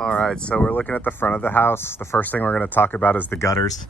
All right, so we're looking at the front of the house. The first thing we're going to talk about is the gutters.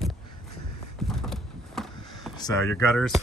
So your gutters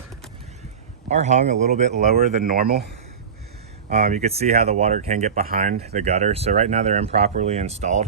are hung a little bit lower than normal. You can see how the water can get behind the gutter. So right now they're improperly installed.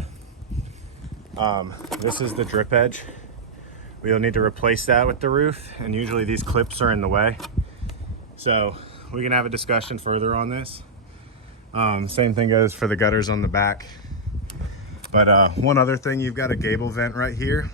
This is the drip edge. We'll need to replace that with the roof, and usually these clips are in the way. So we can have a discussion further on this. Same thing goes for the gutters on the back. But one other thing, you've got a gable vent right here,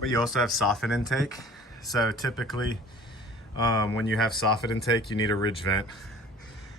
but you also have soffit intake. So typically when you have soffit intake, you need a ridge vent.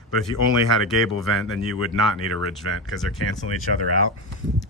But if you only had a gable vent, then you would not need a ridge vent because they're canceling each other out. And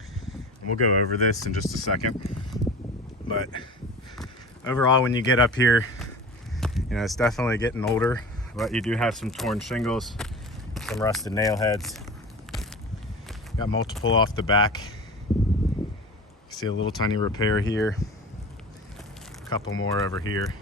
we'll go over this in just a second. But overall, when you get up here, you know, it's definitely getting older, but you do have some torn shingles, some rusted nail heads. Got multiple off the back. See a little tiny repair here. A couple more over here.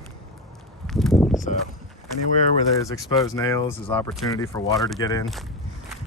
So anywhere where there's exposed nails is opportunity for water to get in.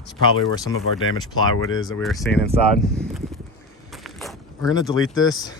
It's probably where some of our damaged plywood is that we were seeing inside. We're gonna delete this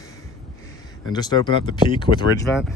and just open up the peak with ridge vent.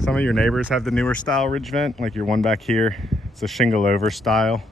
Some of your neighbors have the newer style ridge vent, like your one back here. It's a shingle over style.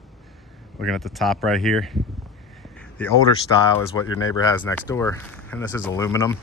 Looking at the top right here. The older style is what your neighbor has next door, and this is aluminum.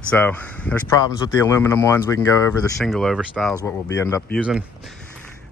So there's problems with the aluminum ones. We can go over the shingle over style is what we'll end up using.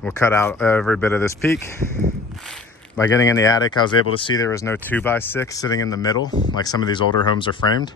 We'll cut out every bit of this peak. By getting in the attic, I was able to see there was no 2x6 sitting in the middle, like some of these older homes are framed,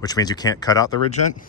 which means you can't cut out the ridge vent.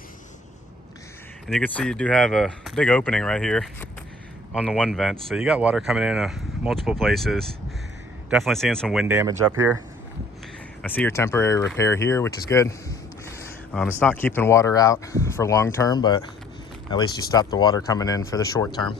And you can see you do have a big opening right here on the one vent. So you got water coming in multiple places. Definitely seeing some wind damage up here. I see your temporary repair here, which is good. It's not keeping water out for long term, but at least you stop the water coming in for the short term.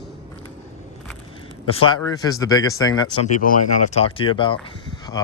The flat roof is the biggest thing that some people might not have talked to you about.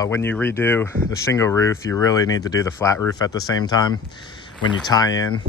When you redo the shingle roof, you really need to do the flat roof at the same time. When you tie in,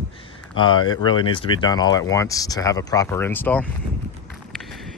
it really needs to be done all at once to have a proper install.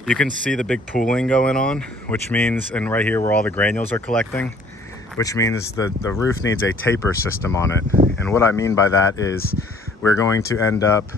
You can see the big pooling going on, which means, and right here where all the granules are collecting, which means the roof needs a taper system on it. And what I mean by that is we're going to end up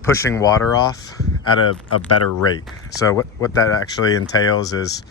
pushing water off at a better rate. So what that actually entails is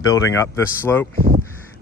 building up this slope.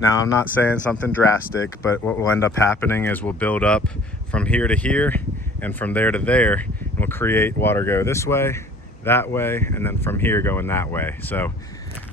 Now, I'm not saying something drastic, but what will end up happening is we'll build up from here to here and from there to there, and we'll create water go this way, that way, and then from here going that way. So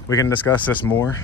we can discuss this more,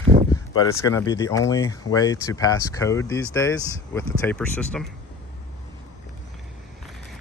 but it's going to be the only way to pass code these days with the taper system.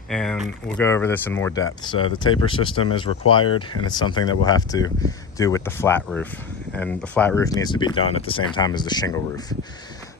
And we'll go over this in more depth. So the taper system is required, and it's something that we'll have to do with the flat roof. And the flat roof needs to be done at the same time as the shingle roof.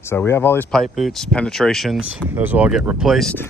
So we have all these pipe boots, penetrations. Those will all get replaced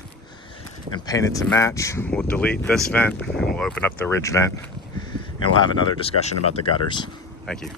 and painted to match. We'll delete this vent, and we'll open up the ridge vent, and we'll have another discussion about the gutters. Thank you.